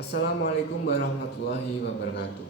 Assalamualaikum warahmatullahi wabarakatuh.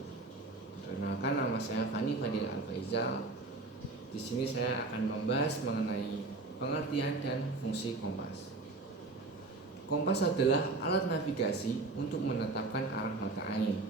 Perkenalkan, nama saya Fani Fadil Al-Faizal. Di sini saya akan membahas mengenai pengertian dan fungsi kompas. Kompas adalah alat navigasi untuk menetapkan arah mata angin.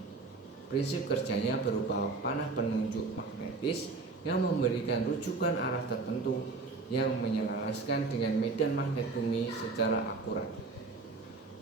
Prinsip kerjanya berupa panah penunjuk magnetis yang memberikan rujukan arah tertentu yang menyelaraskan dengan medan magnet bumi secara akurat.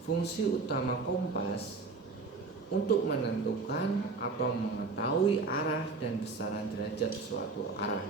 Fungsi utama kompas untuk menentukan atau mengetahui arah dan besaran derajat suatu arah,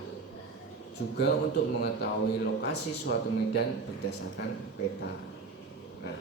juga untuk mengetahui lokasi suatu medan berdasarkan peta. Nah,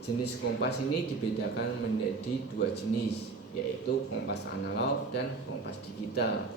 jenis kompas ini dibedakan menjadi dua jenis, yaitu kompas analog dan kompas digital.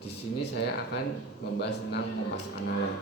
Di sini saya akan membahas tentang kompas analog.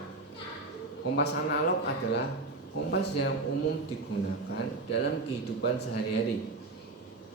Kompas analog adalah kompas yang umum digunakan dalam kehidupan sehari-hari,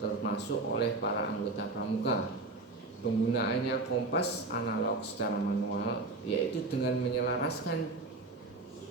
termasuk oleh para anggota pramuka. Penggunaannya kompas analog secara manual, yaitu dengan menyelaraskan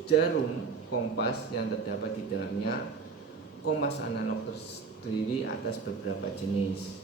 jarum kompas yang terdapat di dalamnya. Kompas analog terdiri atas beberapa jenis,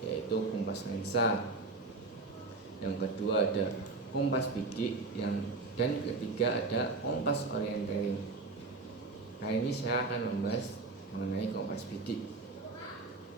yaitu kompas lensa. Yang kedua ada kompas bidik, dan ketiga ada kompas orientering. Kali ini saya akan membahas mengenai kompas bidik.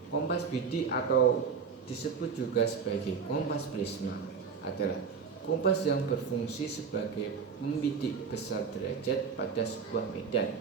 Kompas bidik atau disebut juga sebagai kompas prisma adalah kompas yang berfungsi sebagai membidik besar derajat pada sebuah medan.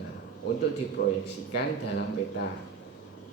Nah, untuk diproyeksikan dalam peta.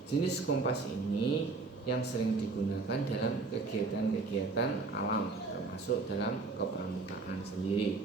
Jenis kompas ini yang sering digunakan dalam kegiatan-kegiatan alam, termasuk dalam kepramukaan sendiri.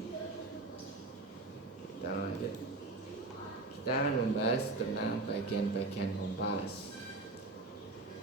Kita lanjut. Kita akan membahas tentang bagian-bagian kompas.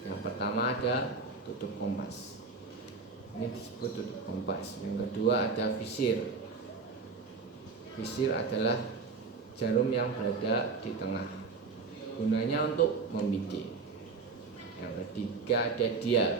Yang pertama ada tutup kompas. Ini disebut tutup kompas. Yang kedua ada visir. Visir adalah jarum yang berada di tengah. Gunanya untuk membidik. Yang ketiga ada dial.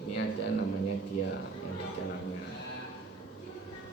Ini ada namanya dial yang di dalamnya.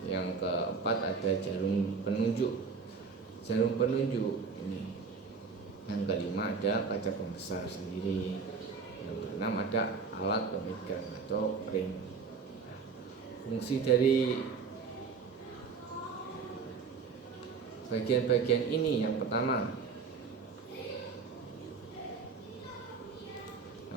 Yang keempat ada jarum penunjuk. Jarum penunjuk ini. Yang kelima ada kaca pembesar sendiri. Yang keenam ada alat pemegang atau ring. Fungsi dari bagian-bagian ini yang pertama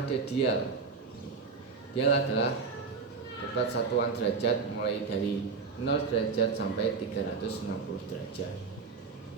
ada dial. Dial adalah tempat satuan derajat mulai dari 0 derajat sampai 360 derajat.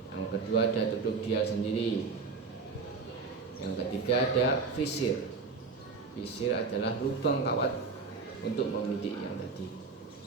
Yang kedua ada tutup dial sendiri. Yang ketiga ada visir. Visir adalah lubang kawat untuk membidik yang tadi.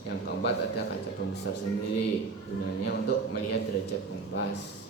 Yang keempat ada kaca pembesar sendiri, gunanya untuk melihat derajat kompas.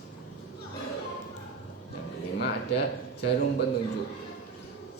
Yang kelima ada jarum penunjuk.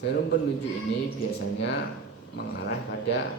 Jarum penunjuk ini biasanya mengarah pada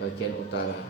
bagian utara.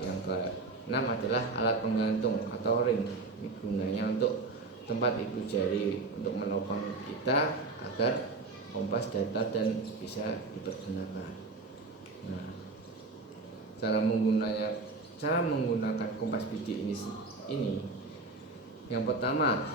Yang keenam adalah alat penggantung atau ring. Ini gunanya untuk tempat ibu jari untuk menopang kita agar kompas datar dan bisa dipergunakan. Nah, cara menggunakan kompas bidik ini yang pertama,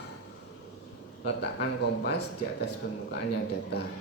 letakkan kompas di atas permukaan yang datar.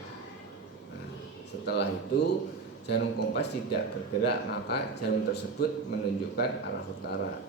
Nah, setelah itu jarum kompas tidak bergerak, maka jarum tersebut menunjukkan arah utara.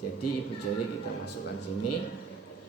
Jadi ibu jari kita masukkan sini,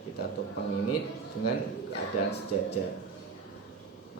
kita topang ini dengan keadaan sejajar,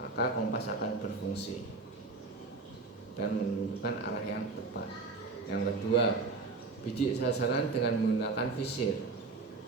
maka kompas akan berfungsi dan menunjukkan arah yang tepat. Yang kedua, bidik sasaran dengan menggunakan visir.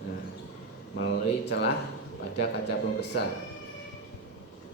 Nah, melalui celah pada kaca pembesar.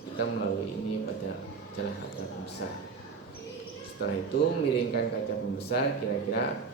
Kita melalui ini pada celah kaca pembesar. Setelah itu miringkan kaca pembesar kira-kira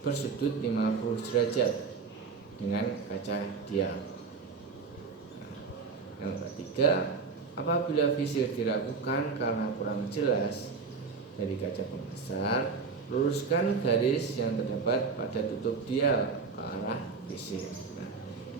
bersudut 50 derajat dengan kaca dial. Yang ketiga, apabila visir diragukan karena kurang jelas dari kaca pembesar, luruskan garis yang terdapat pada tutup dial ke arah visir. Nah,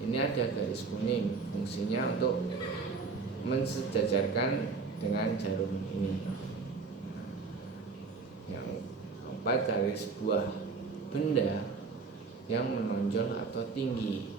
ini ada garis kuning, fungsinya untuk mensejajarkan dengan jarum ini. Yang keempat, garis sebuah benda yang menonjol atau tinggi.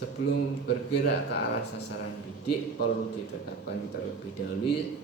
Sebelum bergerak ke arah sasaran bidik, perlu ditetapkan terlebih dahulu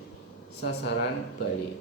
sasaran balik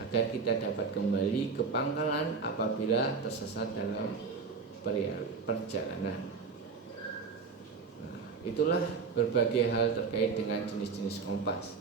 agar kita dapat kembali ke pangkalan apabila tersesat dalam perjalanan. Nah, itulah berbagai hal terkait dengan jenis-jenis kompas,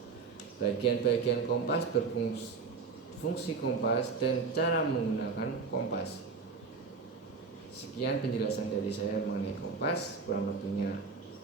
bagian-bagian kompas, fungsi kompas, dan cara menggunakan kompas. Sekian penjelasan dari saya mengenai kompas, kurang lebihnya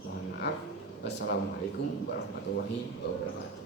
mohon maaf. Wassalamualaikum warahmatullahi wabarakatuh.